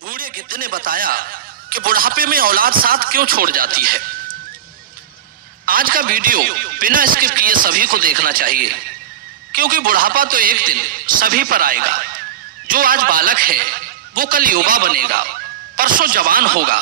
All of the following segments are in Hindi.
बूढ़े गिद्ध ने बताया कि बुढ़ापे में औलाद साथ क्यों छोड़ जाती है। आज का वीडियो बिना स्किप किए सभी को देखना चाहिए, क्योंकि बुढ़ापा तो एक दिन सभी पर आएगा। जो आज बालक है वो कल युवा बनेगा, परसों जवान होगा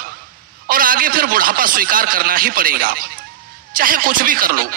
और आगे फिर बुढ़ापा स्वीकार करना ही पड़ेगा। चाहे कुछ भी कर लो,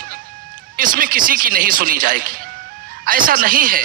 इसमें किसी की नहीं सुनी जाएगी। ऐसा नहीं है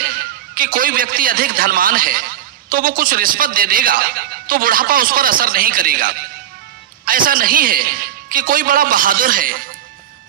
कि कोई व्यक्ति अधिक धनवान है तो वो कुछ रिश्वत दे देगा तो बुढ़ापा उस पर असर नहीं करेगा। ऐसा नहीं है कि कोई बड़ा बहादुर है,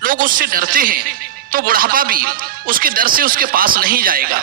लोग उससे डरते हैं तो बुढ़ापा भी उसके डर से उसके पास नहीं जाएगा।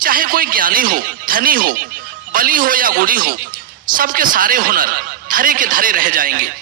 चाहे कोई ज्ञानी हो, धनी हो, बली हो या गुड़ी हो, सबके सारे हुनर धरे के धरे रह जाएंगे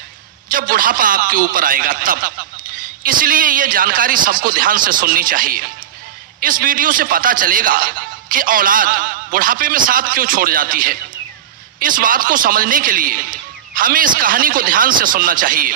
जब बुढ़ापा आपके ऊपर आएगा तब। इसलिए ये जानकारी सबको ध्यान से सुननी चाहिए। इस वीडियो से पता चलेगा कि औलाद बुढ़ापे में साथ क्यों छोड़ जाती है। इस बात को समझने के लिए हमें इस कहानी को ध्यान से सुनना चाहिए।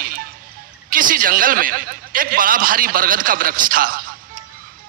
किसी जंगल में एक बड़ा भारी बरगद का वृक्ष था।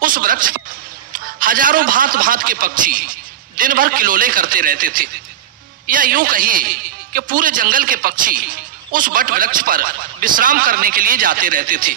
उस वृक्ष पर हजारों भांत भांत के पक्षी दिन भर किलोले करते रहते थे, या यूं कहिए कि पूरे जंगल के पक्षी उस वट वृक्ष पर विश्राम करने के लिए जाते रहते थे।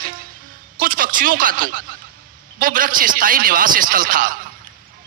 कुछ पक्षियों का तो वो वृक्ष स्थायी निवास स्थल था।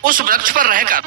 उस वृक्ष पर रहकर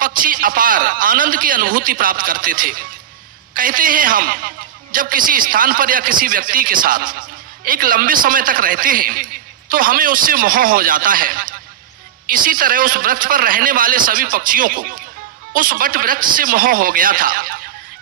पक्षी अपार आनंद की अनुभूति प्राप्त करते थे। कहते हैं हम जब किसी स्थान पर या किसी व्यक्ति के साथ एक लंबे समय तक रहते हैं तो हमें उससे मोह हो जाता है। इसी तरह उस वृक्ष पर रहने वाले सभी पक्षियों को उस वट वृक्ष से मोह हो गया था।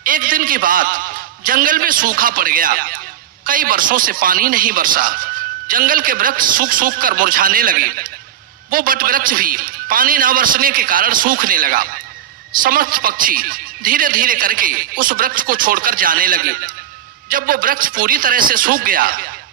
एक दिन की बात, जंगल में सूखा पड़ गया। कई वर्षों से पानी नहीं बरसा। जंगल के वृक्ष सूख सूख कर मुरझाने लगे। वो वट वृक्ष भी पानी न बरसने के कारण सूखने लगा। समस्त पक्षी धीरे धीरे करके उस वृक्ष को छोड़कर जाने लगे। जब वो वृक्ष पूरी तरह से सूख गया,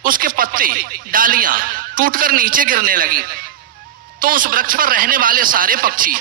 उसके पत्ते, डालियां टूटकर नीचे गिरने लगी, तो उस वृक्ष पर रहने वाले सारे पक्षी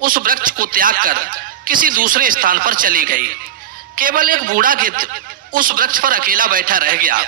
उस वृक्ष को त्याग कर किसी दूसरे स्थान पर चले गए। केवल एक बूढ़ा गिद्ध उस वृक्ष पर अकेला बैठा रह गया।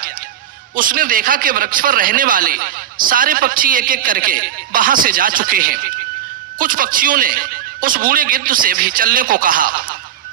उसने देखा कि वृक्ष पर रहने वाले सारे पक्षी एक एक करके वहां से जा चुके हैं। कुछ पक्षियों ने उस बूढ़े गिद्ध से भी चलने को कहा,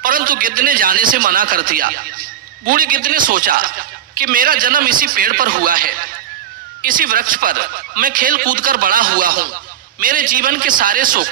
परंतु गिद्ध ने जाने से मना कर दिया। बूढ़े गिद्ध ने सोचा कि मेरा जन्म इसी पेड़ पर हुआ है, इसी वृक्ष पर मैं खेल कूद कर बड़ा हुआ हूँ। मेरे जीवन के सारे सुख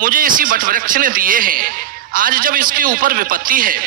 मुझे इसी वट वृक्ष ने दिए हैं। आज जब इसके ऊपर विपत्ति है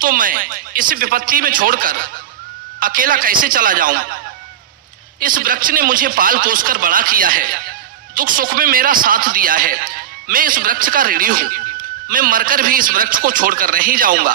तो मैं इस विपत्ति में छोड़कर अकेला कैसे चला जाऊं। इस वृक्ष ने मुझे पाल पोस कर बड़ा किया है, दुख सुख में मेरा साथ दिया है। मैं इस वृक्ष का ऋणी हूँ। मैं मरकर भी इस वृक्ष को छोड़कर नहीं जाऊंगा।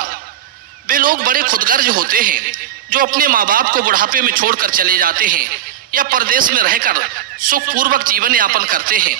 वे लोग बड़े खुदगर्ज होते हैं जो अपने माँ बाप को बुढ़ापे में छोड़कर चले जाते हैं या परदेश में रहकर सुखपूर्वक जीवन यापन करते हैं।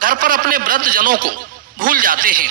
घर पर अपने वृद्ध जनों को भूल जाते हैं।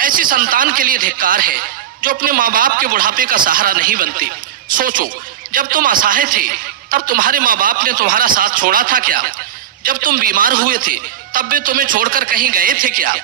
ऐसी संतान के लिए धिक्कार है जो अपने माँ बाप के बुढ़ापे का सहारा नहीं बनते। सोचो, जब तुम असहाय थे तब तुम्हारे माँ बाप ने तुम्हारा साथ छोड़ा था क्या? जब तुम बीमार हुए थे तब वे तुम्हें छोड़कर कहीं गए थे क्या?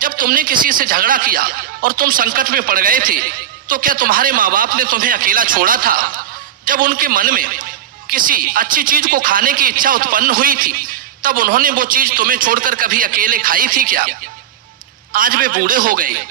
जब तुमने किसी से झगड़ा किया और तुम संकट में पड़ गए थे तो क्या तुम्हारे माँ बाप ने तुम्हें अकेला छोड़ा था? जब उनके मन में किसी अच्छी चीज को खाने की इच्छा उत्पन्न हुई थी तब उन्होंने वो चीज तुम्हें छोड़कर कभी अकेले खाई थी क्या? आज वे बूढ़े हो गए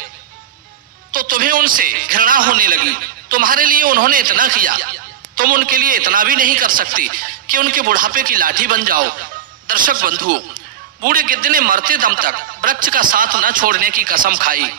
तो तुम्हें उनसे घृणा होने लगी। तुम्हारे लिए उन्होंने इतना किया, तुम उनके लिए इतना भी नहीं कर सकती कि उनके बुढ़ापे की लाठी बन जाओ। दर्शक बंधुओं, बूढ़े गिद्ध ने मरते दम तक वृक्ष का साथ न छोड़ने की कसम खाई।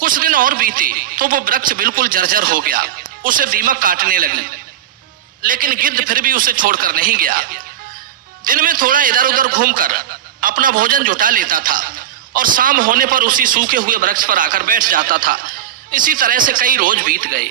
कुछ दिन और बीते तो वो वृक्ष बिल्कुल जर्जर हो गया। उसे दीमक काटने लगी, लेकिन गिद्ध फिर भी उसे छोड़कर नहीं गया। दिन में थोड़ा इधर उधर घूमकर अपना भोजन जुटा लेता था और शाम होने पर उसी सूखे हुए वृक्ष पर आकर बैठ जाता था। इसी तरह से कई रोज बीत गए।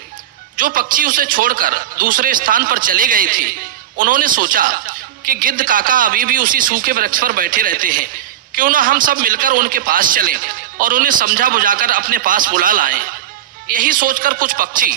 जो पक्षी उसे छोड़कर दूसरे स्थान पर चले गए थे, उन्होंने सोचा कि गिद्ध काका अभी भी उसी सूखे वृक्ष पर बैठे रहते हैं, क्यों ना हम सब मिलकर उनके पास चलें और उन्हें समझा बुझाकर अपने पास बुला लाएं। यही सोचकर कुछ पक्षी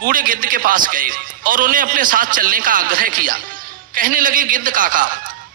बूढ़े गिद्ध के पास गए और उन्हें अपने साथ चलने का आग्रह किया। कहने लगे, गिद्ध काका,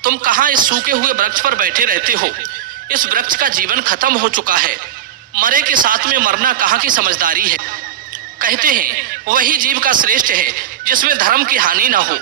तुम कहाँ इस सूखे हुए वृक्ष पर बैठे रहते हो? इस वृक्ष का जीवन खत्म हो चुका है। मरे के साथ में मरना कहाँ की समझदारी है। कहते हैं वही जीव का श्रेष्ठ है जिसमें धर्म की हानि ना हो।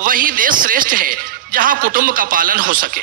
वही देश श्रेष्ठ है जहाँ कुटुंब का पालन हो सके।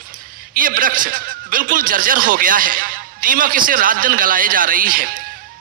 ये वृक्ष बिल्कुल जर्जर हो गया है। दीमक इसे रात दिन गलाए जा रही है।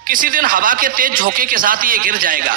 किसी दिन हवा के तेज झोंके के साथ ये गिर जाएगा,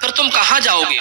फिर तुम कहाँ जाओगे?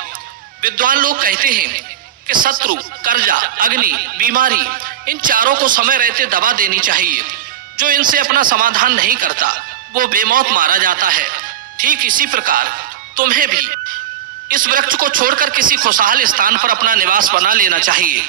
विद्वान लोग कहते हैं कि शत्रु, कर्जा, अग्नि, बीमारी, इन चारों को समय रहते दबा देनी चाहिए। जो इनसे अपना समाधान नहीं करता वो बेमौत मारा जाता है। ठीक इसी प्रकार तुम्हें भी इस वृक्ष को छोड़कर किसी खुशहाल स्थान पर अपना निवास बना लेना चाहिए।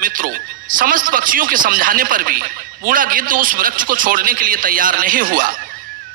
मित्रों, समस्त पक्षियों के समझाने पर भी बूढ़ा गिद्ध उस वृक्ष को छोड़ने के लिए तैयार नहीं हुआ।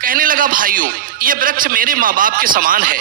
कहने लगा, भाइयों, ये वृक्ष मेरे माँ बाप के समान है।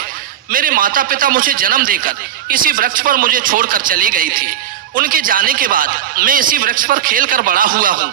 मेरे माता पिता मुझे जन्म देकर इसी वृक्ष पर मुझे छोड़कर चली गई थी। उनके जाने के बाद मैं इसी वृक्ष पर खेलकर बड़ा हुआ हूँ।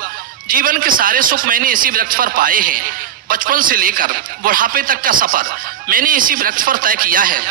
जीवन के सारे सुख मैंने इसी वृक्ष पर पाए हैं। बचपन से लेकर बुढ़ापे तक का सफर मैंने इसी वृक्ष पर तय किया है।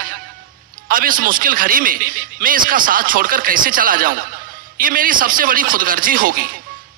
अब इस मुश्किल घड़ी में मैं इसका साथ छोड़कर कैसे चला जाऊं? ये मेरी सबसे बड़ी खुदगर्जी होगी।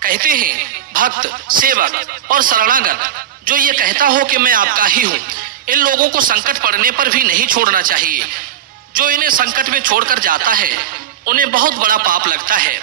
कहते हैं, भक्त, सेवक और शरणागत जो ये कहता हो कि मैं आपका ही हूँ, इन लोगों को संकट पड़ने पर भी नहीं छोड़ना चाहिए। जो इन्हें संकट में छोड़कर जाता है उन्हें बहुत बड़ा पाप लगता है।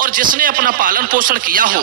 और जिसने अपना पालन पोषण किया हो,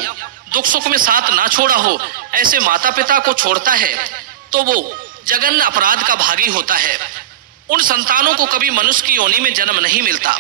दुख सुख में साथ ना छोड़ा हो, ऐसे माता पिता को छोड़ता है तो वो जघन्य अपराध का भागी होता है। उन संतानों को कभी मनुष्य की योनि में जन्म नहीं मिलता।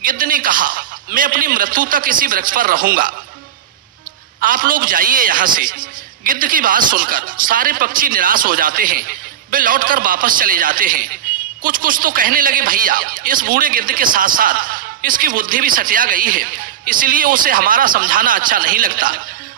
गिद्ध ने कहा, मैं अपनी मृत्यु तक इसी वृक्ष पर रहूंगा। आप लोग जाइए यहाँ से। गिद्ध की बात सुनकर सारे पक्षी निराश हो जाते हैं। वे लौटकर वापस चले जाते हैं। कुछ कुछ तो कहने लगे, भैया, इस बूढ़े गिद्ध के साथ साथ इसकी बुद्धि भी सटिया गई है, इसलिए उसे हमारा समझाना अच्छा नहीं लगता।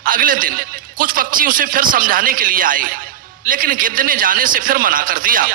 अगले दिन कुछ पक्षी उसे फिर समझाने के लिए आए, लेकिन गिद्ध ने जाने से फिर मना कर दिया।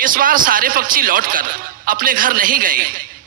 इस बार सारे पक्षी लौटकर अपने घर नहीं गए।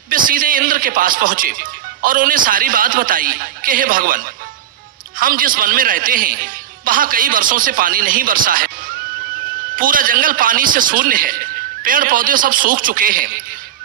वे सीधे इंद्र के पास पहुंचे और उन्हें सारी बात बताई कि हे भगवान, हम जिस वन में रहते हैं वहां कई वर्षों से पानी नहीं बरसा है। पूरा जंगल पानी से शून्य है। पेड़ पौधे सब सूख चुके हैं।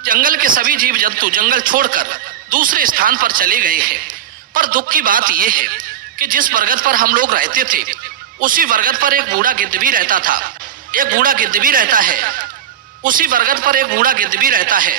जंगल के सभी जीव जंतु जंगल छोड़कर दूसरे स्थान पर चले गए हैं। पर दुख की बात यह है कि जिस बरगद पर हम लोग रहते थे उसी बरगद पर एक बूढ़ा गिद्ध भी रहता था। एक बूढ़ा गिद्ध भी रहता है। उसी बरगद पर एक बूढ़ा गिद्ध भी रहता है।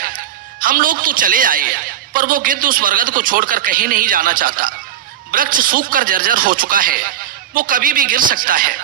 हम लोग तो चले आए, पर वो गिद्ध उस बरगद को छोड़कर कहीं नहीं जाना चाहता। वृक्ष सूख कर जर्जर हो चुका है, वो कभी भी गिर सकता है।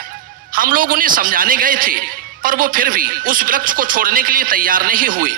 हम लोग उन्हें समझाने गए थे, पर वो फिर भी उस वृक्ष को छोड़ने के लिए तैयार नहीं हुए।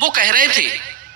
वो कह रहे थे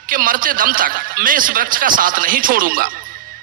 कि मरते दम तक मैं इस वृक्ष का साथ नहीं छोड़ूंगा।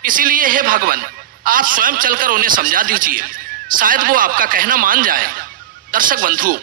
इसीलिए हे भगवान, आप स्वयं चलकर उन्हें समझा दीजिए, शायद वो आपका कहना मान जाए। दर्शक बंधुओं,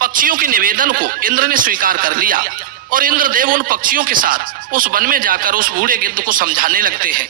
पक्षियों के निवेदन को इंद्र ने स्वीकार कर लिया और इंद्रदेव उन पक्षियों के साथ उस वन में जाकर उस बूढ़े गिद्ध को समझाने लगते हैं।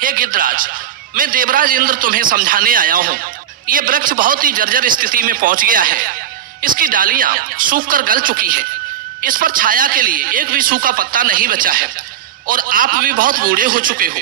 हे गिद्धराज, मैं देवराज इंद्र तुम्हें समझाने आया हूँ। ये वृक्ष बहुत ही जर्जर स्थिति में पहुंच गया है। इसकी डालियां सूखकर गल चुकी हैं। इस पर छाया के लिए एक भी सूखा पत्ता नहीं बचा है और आप भी बहुत बूढ़े हो चुके हो।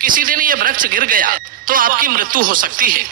किसी दिन ये वृक्ष गिर गया तो आपकी मृत्यु हो सकती है।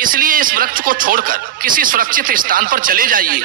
इसलिए इस वृक्ष को छोड़कर किसी सुरक्षित स्थान पर चले जाइए।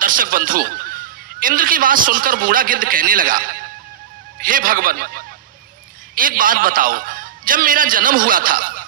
दर्शक बंधु, इंद्र की बात सुनकर बूढ़ा गिद्ध कहने लगा, हे भगवान, एक बात बताओ, जब मेरा जन्म हुआ था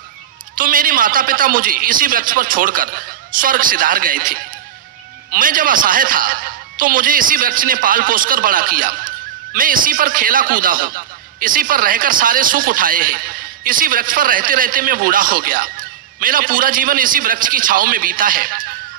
तो मेरे माता पिता मुझे इसी वृक्ष पर छोड़कर स्वर्ग सिधार गए थे। मैं जब असहाय था तो मुझे इसी वृक्ष ने पाल पोस कर बड़ा किया। मैं इसी पर खेला कूदा हूँ, इसी पर रहकर सारे सुख उठाए हैं। इसी वृक्ष पर रहते रहते मैं बूढ़ा हो गया। मेरा पूरा जीवन इसी वृक्ष की छांव में बीता है।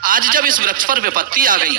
आज जब इस वृक्ष पर विपत्ति आ गई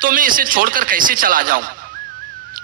तो मैं इसे छोड़कर कैसे चला जाऊं?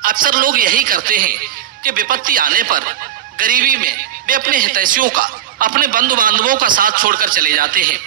अक्सर लोग यही करते हैं कि विपत्ति आने पर गरीबी में वे अपने हितैषियों का, अपने बंधु बांधवों का साथ छोड़कर चले जाते हैं।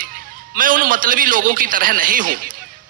मैं उन मतलबी लोगों की तरह नहीं हूँ।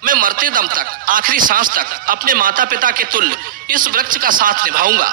मैं मरते दम तक, आखिरी सांस तक अपने माता पिता के तुल्य इस वृक्ष का साथ निभाऊंगा।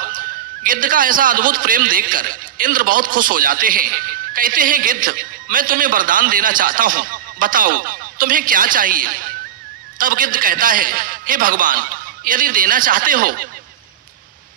गिद्ध का ऐसा अद्भुत प्रेम देखकर इंद्र बहुत खुश हो जाते हैं। कहते हैं, गिद्ध, मैं तुम्हें वरदान देना चाहता हूँ, बताओ तुम्हें क्या चाहिए? तब गिद्ध कहता है, हे भगवान, यदि देना चाहते हो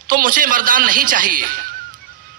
तो मुझे वरदान नहीं चाहिए।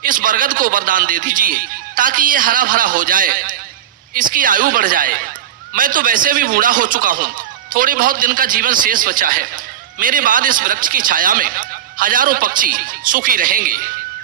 इस बरगद को वरदान दे दीजिए ताकि ये हरा भरा हो जाए, इसकी आयु बढ़ जाए। मैं तो वैसे भी बूढ़ा हो चुका हूँ, थोड़े बहुत दिन का जीवन शेष बचा है। मेरे बाद इस वृक्ष की छाया में हजारों पक्षी सुखी रहेंगे,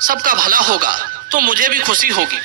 सबका भला होगा तो मुझे भी खुशी होगी।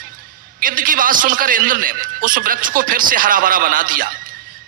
गिद्ध की बात सुनकर इंद्र ने उस वृक्ष को फिर से हरा भरा बना दिया।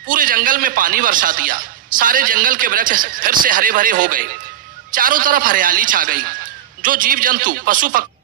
पूरे जंगल में पानी बरसा दिया। सारे जंगल के वृक्ष फिर से हरे भरे हो गए। चारों तरफ हरियाली छा गई। जो जीव जंतु, पशु पक्षी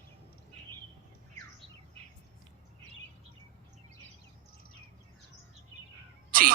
पक्षी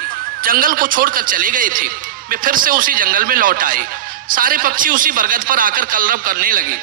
जंगल को छोड़कर चले गए थे, वे फिर से उसी जंगल में लौट आए। सारे पक्षी उसी बरगद पर आकर कलरव करने लगे।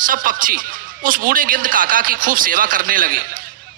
सब पक्षी उस बूढ़े गिद्ध काका की खूब सेवा करने लगे।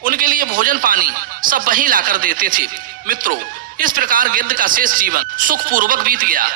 उनके लिए भोजन पानी सब वही लाकर देते थे। मित्रों, इस प्रकार गिद्ध का शेष जीवन सुखपूर्वक बीत गया।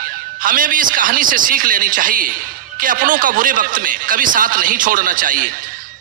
हमें भी इस कहानी से सीख लेनी चाहिए कि अपनों का बुरे वक्त में कभी साथ नहीं छोड़ना चाहिए।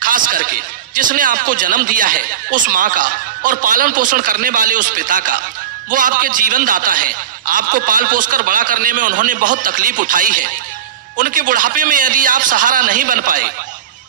खास करके जिसने आपको जन्म दिया है उस माँ का और पालन पोषण करने वाले उस पिता का। वो आपके जीवन दाता है। आपको पाल पोस कर बड़ा करने में उन्होंने बहुत तकलीफ उठाई है। उनके बुढ़ापे में यदि आप सहारा नहीं बन पाए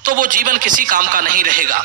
तो वो जीवन किसी काम का नहीं रहेगा।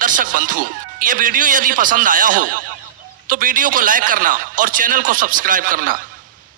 दर्शक बंधु, ये वीडियो यदि पसंद आया हो तो वीडियो को लाइक करना और चैनल को सब्सक्राइब करना।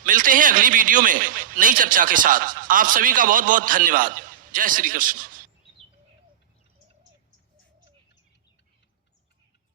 मिलते हैं अगली वीडियो में नई चर्चा के साथ। आप सभी का बहुत बहुत धन्यवाद। जय श्री कृष्ण।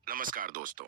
नमस्कार दोस्तों,